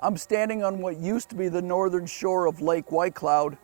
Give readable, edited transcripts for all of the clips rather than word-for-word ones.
I'm standing on what used to be the northern shore of Lake White Cloud.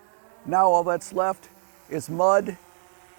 Now all that's left is mud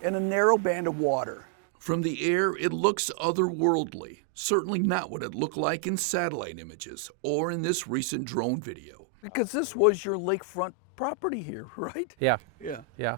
and a narrow band of water. From the air, it looks otherworldly, certainly not what it looked like in satellite images or in this recent drone video. Because this was your lakefront property here, right? Yeah. Yeah. Yeah.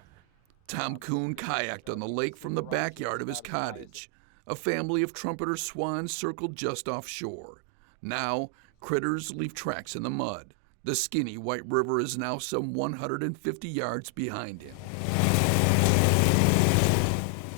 Tom Kuhn kayaked on the lake from the backyard of his cottage. A family of trumpeter swans circled just offshore. Now, critters leave tracks in the mud. The skinny White River is now some 150 yards behind him.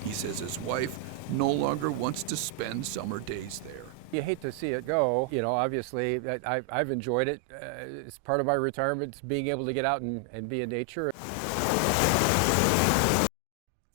He says his wife no longer wants to spend summer days there. You hate to see it go. You know, obviously, I've enjoyed it. It's part of my retirement, being able to get out and be in nature.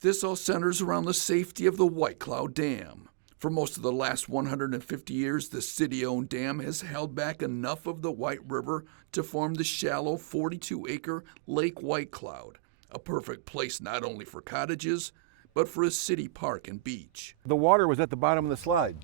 This all centers around the safety of the White Cloud Dam. For most of the last 150 years, the city-owned dam has held back enough of the White River to form the shallow 42-acre Lake White Cloud, a perfect place not only for cottages, but for a city park and beach. The water was at the bottom of the slide.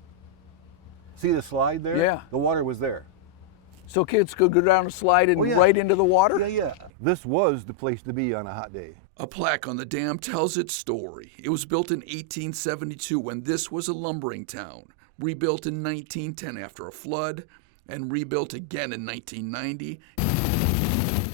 See the slide there? Yeah. The water was there. So kids could go down a slide and right into the water? Yeah, yeah. This was the place to be on a hot day. A plaque on the dam tells its story. It was built in 1872 when this was a lumbering town, rebuilt in 1910 after a flood, and rebuilt again in 1990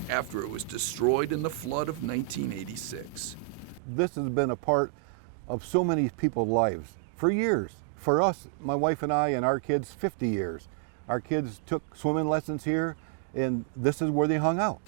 after it was destroyed in the flood of 1986. This has been a part of so many people's lives for years. For us, my wife and I and our kids, 50 years. Our kids took swimming lessons here, and this is where they hung out.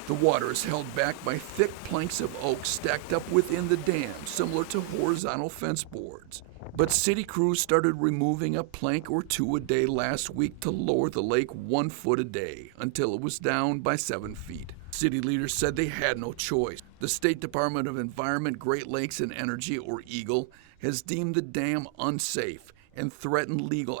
The water is held back by thick planks of oak stacked up within the dam, similar to horizontal fence boards. But city crews started removing a plank or two a day last week to lower the lake 1 foot a day until it was down by 7 feet. City leaders said they had no choice. The State Department of Environment, Great Lakes and Energy, or EGLE, has deemed the dam unsafe and threatened legal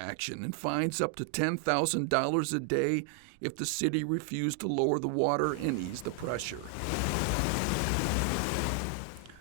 action and fines up to $10,000 a day if the city refused to lower the water and ease the pressure.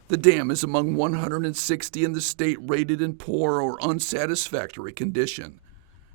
The dam is among 160 in the state rated in poor or unsatisfactory condition.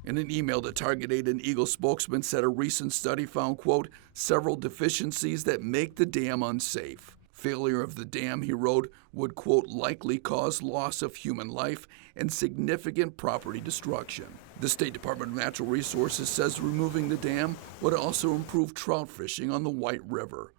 In an email to Target 8, an EGLE spokesman said a recent study found, quote, several deficiencies that make the dam unsafe. Failure of the dam, he wrote, would, quote, likely cause loss of human life and significant property destruction. The State Department of Natural Resources says removing the dam would also improve trout fishing on the White River.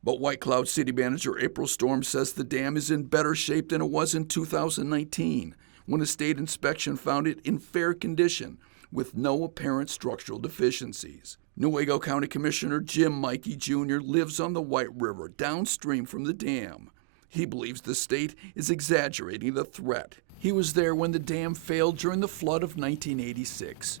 But White Cloud City Manager April Storm says the dam is in better shape than it was in 2019, when a state inspection found it in fair condition with no apparent structural deficiencies. Newaygo County Commissioner Jim Mikey Jr. lives on the White River, downstream from the dam. He believes the state is exaggerating the threat. He was there when the dam failed during the flood of 1986,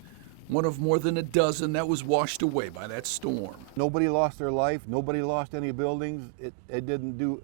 one of more than a dozen that was washed away by that storm. Nobody lost their life. Nobody lost any buildings. It didn't do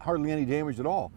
hardly any damage at all.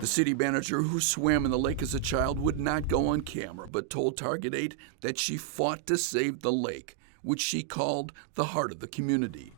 The city manager who swam in the lake as a child would not go on camera, but told Target 8 that she fought to save the lake, which she called the heart of the community.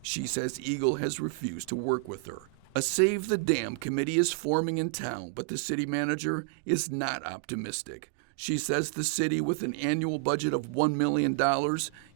She says EGLE has refused to work with her. A Save the Dam committee is forming in town, but the city manager is not optimistic. She says the city, with an annual budget of $1 million,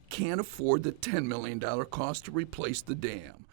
can't afford the $10 million cost to replace the dam.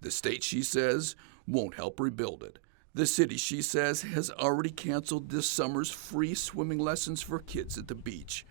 The state, she says, won't help rebuild it. The city, she says, has already canceled this summer's free swimming lessons for kids at the beach,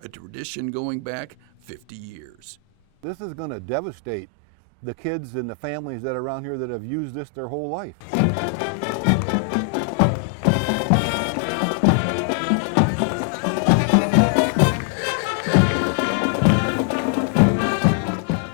a tradition going back 50 years. This is going to devastate the kids and the families that are around here that have used this their whole life.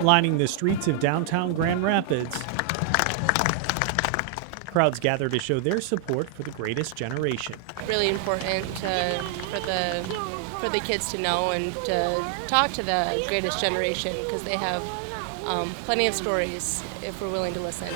Lining the streets of downtown Grand Rapids, crowds gather to show their support for the greatest generation. Really important for the kids to know and to talk to the greatest generation, because they have plenty of stories if we're willing to listen.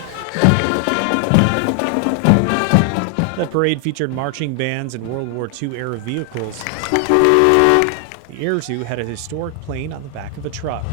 The parade featured marching bands and World War II era vehicles. The Air Zoo had a historic plane on the back of a truck.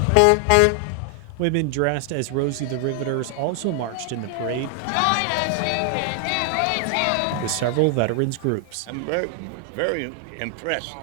Women dressed as Rosie the Riveters also marched in the parade with several veterans groups. I'm very impressed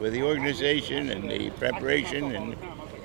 with the organization and the preparation and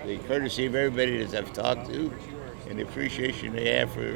the courtesy of everybody that I've talked to and the appreciation they have for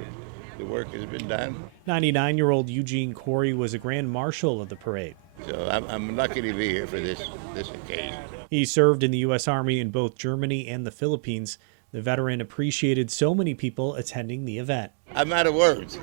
the work that's been done. 99-year-old Eugene Corey was a grand marshal of the parade. So I'm lucky to be here for this occasion. He served in the U.S. Army in both Germany and the Philippines. The veteran appreciated so many people attending the event. I'm out of words.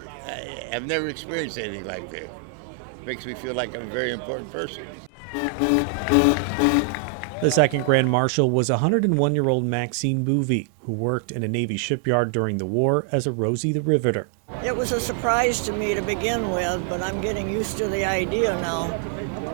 I've never experienced anything like that. It makes me feel like I'm a very important person. The second Grand Marshal was 101-year-old Maxine Bouvy, who worked in a Navy shipyard during the war as a Rosie the Riveter. It was a surprise to me to begin with, but I'm getting used to the idea now.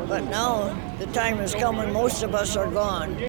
But now the time has come when most of us are gone.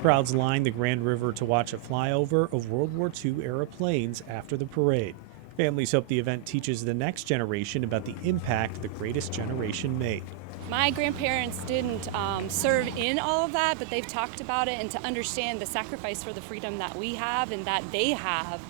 Crowds lined the Grand River to watch a flyover of World War II-era planes after the parade. Families hope the event teaches the next generation about the impact the greatest generation made. My grandparents didn't serve in all of that, but they've talked about it, and to understand the sacrifice for the freedom that we have and that they have,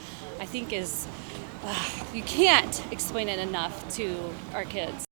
I think is, you can't explain it enough to our kids.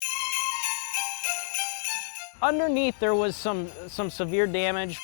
Underneath there was some severe damage.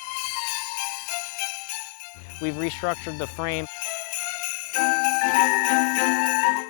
We've restructured the frame.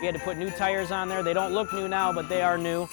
We had to put new tires on there. They don't look new now, but they are new.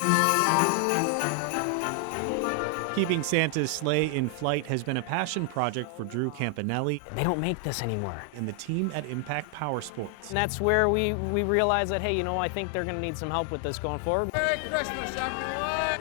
Keeping Santa's sleigh in flight has been a passion project for Drew Campanelli. They don't make this anymore. And the team at Impact Power Sports. And that's where we realized that, hey, you know, I think they're going to need some help with this going forward. Merry Christmas, everyone!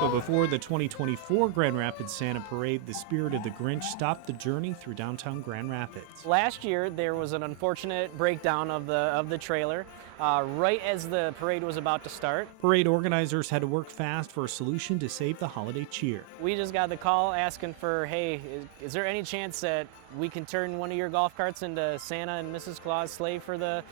But before the 2024 Grand Rapids Santa Parade, the spirit of the Grinch stopped the journey through downtown Grand Rapids. Last year, there was an unfortunate breakdown of the trailer right as the parade was about to start. Parade organizers had to work fast for a solution to save the holiday cheer. We just got the call asking for, hey, is there any chance that we can turn one of your golf carts into Santa and Mrs. Claus sleigh for the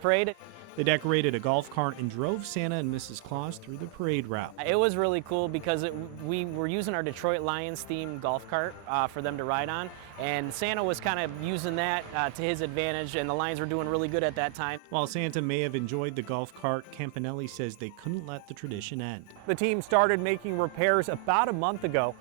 parade? They decorated a golf cart and drove Santa and Mrs. Claus through the parade route. It was really cool because we were using our Detroit Lions themed golf cart for them to ride on, and Santa was kind of using that to his advantage, and the Lions were doing really good at that time. While Santa may have enjoyed the golf cart, Campanelli says they couldn't let the tradition end. The team started making repairs about a month ago,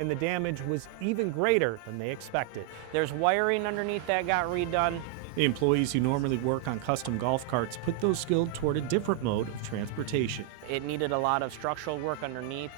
and the damage was even greater than they expected. There's wiring underneath that got redone. The employees who normally work on custom golf carts put those skills toward a different mode of transportation. It needed a lot of structural work underneath.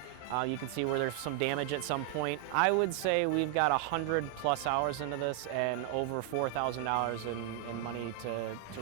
You can see where there's some damage at some point. I would say we've got 100+ hours into this and over $4,000 in money to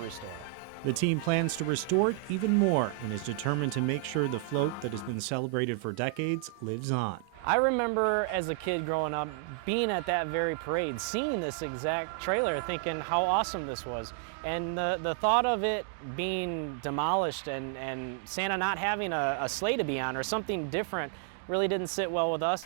restore it. The team plans to restore it even more and is determined to make sure the float that has been celebrated for decades lives on. I remember as a kid growing up being at that very parade, seeing this exact trailer, thinking how awesome this was. And the thought of it being demolished and Santa not having a sleigh to be on or something different really didn't sit well with us.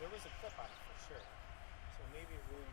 There was a clip on it for sure, so maybe it really